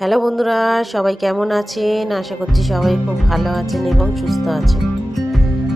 Hello বন্ধুরা, সবাই কেমন আছেন? আশা করছি সবাই খুব ভালো আছেন এবং সুস্থ আছেন।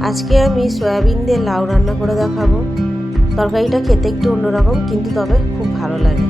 আজকে আমি সয়াবিন দিয়ে লাউ রান্না করে দেখাবো। তরকারিটা খেতে একটু অন্যরকম, কিন্তু তবে খুব ভালো লাগে।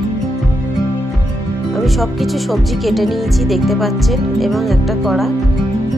আমি সব কিছু সবজি কেটে নিয়েছি, দেখতে পাচ্ছেন, এবং একটা কড়া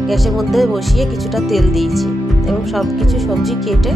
গ্যাসের মধ্যে বসিয়ে কিছুটা তেল দিয়েছি এবং সব কিছু সবজি কেটে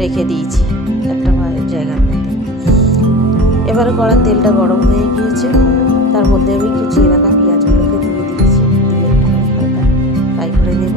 রেখে দিয়েছি একটা জায়গার মধ্যে। এবারে কড়ার তেলটা গরম হয়ে গিয়েছে, তার মধ্যে আমি কুচিয়ে রাখা পেঁয়াজগুলোকে দিয়ে দিয়েছি, দিয়ে একটুখানি হালকা ফ্রাই করে নেব।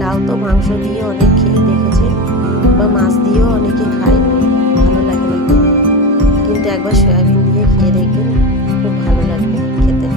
লাউ তো মাংস দিয়ে অনেক খেয়ে দেখেছে, বা মাছ দিয়েও অনেকে খায়, ভালো লাগে নাকি, কিন্তু একবার সয়াবিন দিয়ে খেয়ে দেখবেন, খুব ভালো লাগবে খেতে।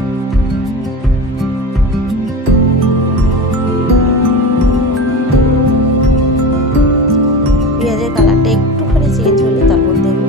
পেঁয়াজের কালারটা একটুখানি চেঞ্জ হলে তার মধ্যে আমি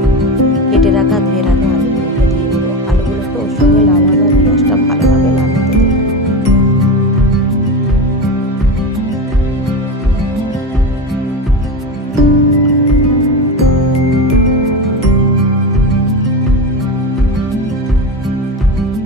কেটে রাখা ধুয়ে রাখা আলুগুলোকে দিয়ে দেবো। আলুগুলোকে ওর সঙ্গে লাগানো পেঁয়াজটা ভালোভাবে লাগাতে দেবো।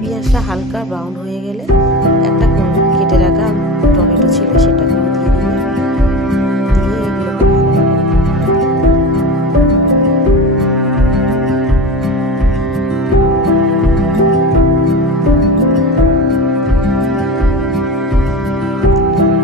পেঁয়াজটা হালকা ব্রাউন হয়ে গেলে একটা কেটে রাখা টমেটো ছিল, সেটাকেও দিয়ে দিলাম। দিয়ে এগুলোকে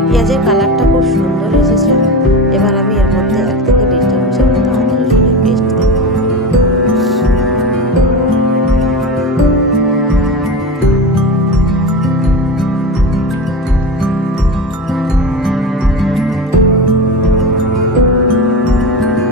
পেঁয়াজের কালারটা খুব সুন্দর এসেছে। এবার আমি এর মধ্যে 1 থেকে 1.5 চামচের মতো আদা রসুনের পেস্ট দেব।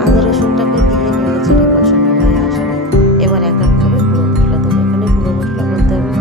আদা রসুনটাকে দিয়ে নেড়ে চেড়ে কষানো হয়ে আসবে। এবার এক এক করে গুঁড়ো মশলা দেবো। এখানে গুঁড়ো মশলা বলতে আমি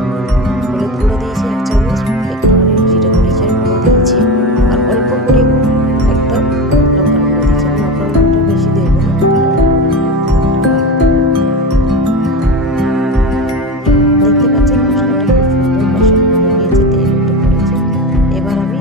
হলুদ গুঁড়ো দিয়েছি 1 চামচ, একটুখানি জিরে মরিচের গুঁড়ো দিয়েছি, আর অল্প করে একদম লঙ্কার গুঁড়ো দিয়েছি। লঙ্কার গুঁড়োটা বেশি দেবো না। দেখতে পাচ্ছেন মশলাটা খুব সুন্দর কষানো হয়ে গিয়েছে, তেল উঠে পড়েছে। এবার আমি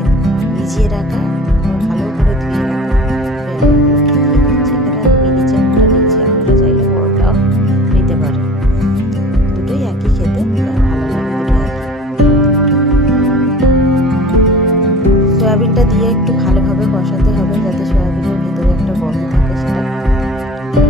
ভিজিয়ে রাখা ভালো করে ধুয়ে রাখা সয়াবিনগুলোকে দিয়ে দিচ্ছি। এখানে আমি মিনি চালটা নিচ্ছি, আপনারা চাইলে বড়টাও নিতে পারেন, দুটোই একই খেতে ভালো লাগে, দুটো একই। সয়াবিনটা দিয়ে একটু ভালোভাবে কষাতে হবে, যাতে সয়াবিনের ভেতরে একটা গন্ধ থাকে সেটা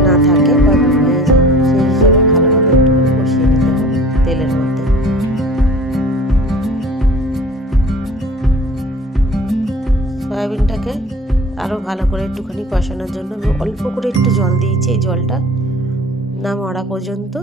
না থাকে বা হয়ে যায়, সেই হিসাবে ভালোভাবে একটুখানি কষিয়ে নিতে হবে তেলের মধ্যে। সয়াবিনটাকে আরও ভালো করে একটুখানি কষানোর জন্য আমি অল্প করে একটু জল দিয়েছি। এই জলটা না মরা পর্যন্ত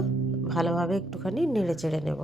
ভালোভাবে একটুখানি নেড়ে চেড়ে নেব।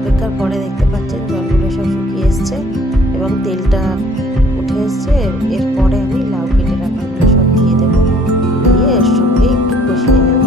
অপেক্ষার পরে দেখতে পাচ্ছেন জলগুলো সব শুকিয়ে এসছে এবং তেলটা উঠে এসছে। এরপরে আমি লাউ কেটে রাখাগুলো সব দিয়ে দেবো, দিয়ে এর সঙ্গে একটু কষিয়ে নেব।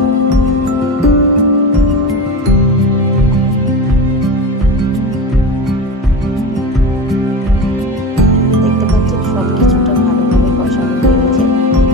দেখতে পাচ্ছেন সব কিছুটা ভালোভাবে কষানো হয়ে গেছে,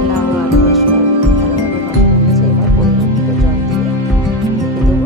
লাউ আলু আর সয়াবিন ভালোভাবে কষানো হয়েছে। এবার পরিমাণ মতো জল দিয়ে ঢেকে দেবো।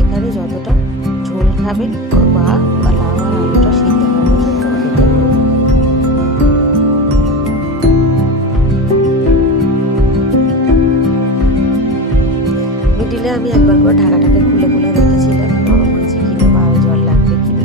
এখানে যতটা ঝোল খাবেন বা লাউ আর আলুটা সিদ্ধ হওয়া পর্যন্ত দিতে হবে। মিডিলে আমি একবার করে ঢাকাটাকে খুলে খুলে রেখেছিলাম, নরম হয়েছে কিনা বা আরও জল লাগবে কিনা।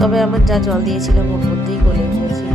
তবে আমার যা জল দিয়েছিলাম ওর মধ্যেই গলে গিয়েছিল।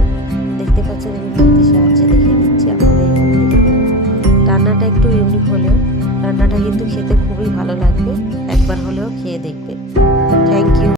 দেখতে পাচ্ছেন আমি খুন্তির সাহায্যে দেখিয়ে দিচ্ছি, আপনারা এইভাবে দেখে নেবেন। রান্নাটা একটু ইউনিক হলেও রান্নাটা কিন্তু খেতে খুবই ভালো লাগবে, একবার হলেও খেয়ে দেখবেন। Thank you.